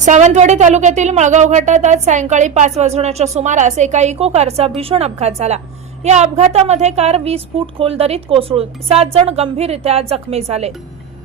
सावंतवाडी तालुक्यातील मळगाव घाटात आज सायंकाळी 5 वाजण्याच्या सुमारास एका इको कारचा भीषण अपघात झाला। या अपघातामध्ये कार 20 फूट खोल दरीत कोसळून 7 जण गंभीररित्या जखमी झाले।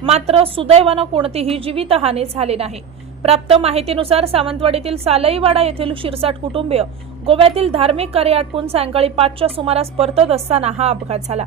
मात्र सुदैवाने कोणतीही जीवितहानी झाली नाही। प्राप्त माहितीनुसार सावंतवाडीतील सालईवाडा येथील शिरसाट कुटुंबीय गोव्यातील धार्मिक कार्य आटपून सायंकाळी 5च्या सुमारास परतत असताना हा अपघात झाला।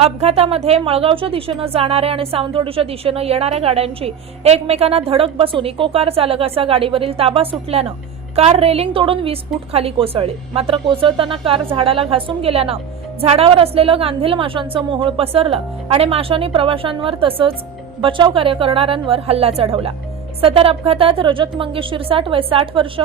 अपघातामध्ये मळगावच्या दिशेने जाणाऱ्या आणि सावंतवाडीच्या दिशेने येणाऱ्या गाड्यांची एकमेकांना धडक बसून इको कार चालकाचा गाडीवरील ताबा सुटल्यानं कार रेलिंग तोडून 20 फूट खाली कोसळली। मात्र कोसळताना कार झाडाला घासून गेल्यानं झाडावर असलेलं गांधील माशांचं मोहोळ पसरलं आणि माशांनी प्रवाशांवर तसंच बचाव कार्य करणाऱ्यांवर हल्ला चढवला। सदर अपघातात रजत मंगेश शिरसाट वय 60 वर्ष,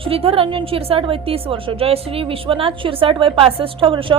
श्रीधर रंजन शिरसाट वय 30 वर्ष, जयश्री विश्वनाथ शिरसाट वय 65 वर्ष,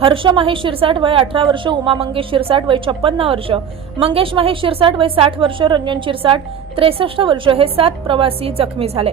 हर्ष महेश शिरसाट वय 18 वर्ष, उमा मंगेश शिरसाट वय 56 वर्ष, मंगेश महेश शिरसाट वय 60 वर्ष, रंजन शिरसाट 63 वर्ष हे 7 प्रवासी जखमी झाले।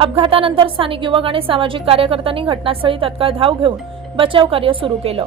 अपघातानंतर स्थानिक युवक आणि सामाजिक कार्यकर्त्यांनी घटनास्थळी तत्काळ धाव घेऊन बचाव कार्य सुरू केलं।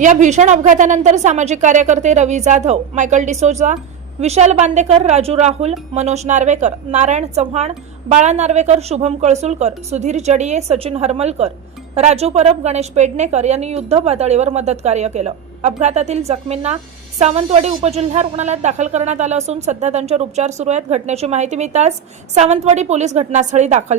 या भीषण अपघातानंतर सामाजिक कार्यकर्ते रवी जाधव, मायकल डिसोजा, विशाल बांदेकर, राजू राहुल, मनोज नार्वेकर, नारायण चव्हाण, बाळा नार्वेकर, शुभम कळसुलकर, सुधीर जडिये, सचिन हरमलकर, राजू परब, गणेश पेडणेकर यांनी युद्ध पातळीवर मदत कार्य केलं। अपघातातील जखमींना सावंतवाडी उपजिल्हा रुग्णालयात दाखल करण्यात आलं असून सध्या त्यांच्यावर उपचार सुरू आहेत। घटनेची माहिती मिळताच सावंतवाडी पोलीस घटनास्थळी दाखल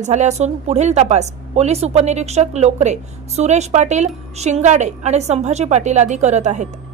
झाले असून पुढील तपास पोलीस उपनिरीक्षक लोकरे, सुरेश पाटील, शिंगाडे आणि संभाजी पाटील आदी करत आहेत।